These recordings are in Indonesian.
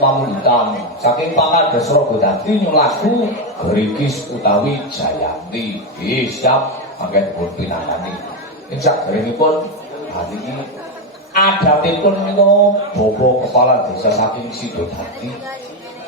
Pamungkam saking Pangadas Ragadadi nyulaku Gerigis utawi Jayanti. Siap mangke dipun pinanani. Ing sakderengipun hari ini adatipun menika Bapak Kepala Desa saking Sidodadi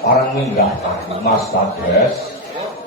parang minggah kangge Mas Kades.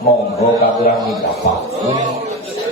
Monggo katuran minggah panggung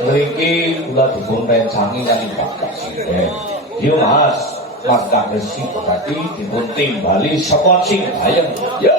mriki kula dipun rencani kaliyan Bapak Presiden. Yo Mas Mas Kades Sidodadi dipun timbali saka sing bayeng. Yo.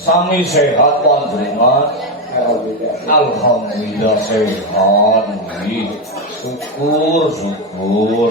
Sami sehat panjenengan. Alhamdulillah sehat. Syukur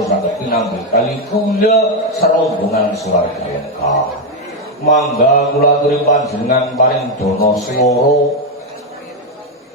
saged pinanggih kali kula serombongan keluarga lengkap. Mangga kula aturi panjenengan paring dana swara.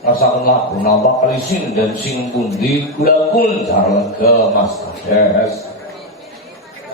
Rasaken lagu napa kali sinden sing pundi kula pun jarlega Mas Kades.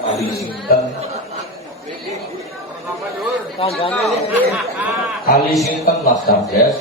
Kali sinten? Kali sinten Mas Kades?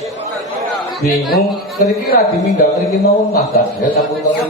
Bingung, mriki ra diminggah mriki mawon Mas Kades sampun ten.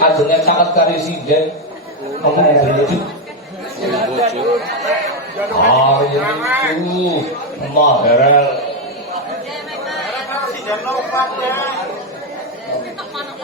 Ajenge caket kali sinden. Ngomong bojo. Ah, itu Maherel.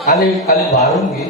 Kali baru nggih.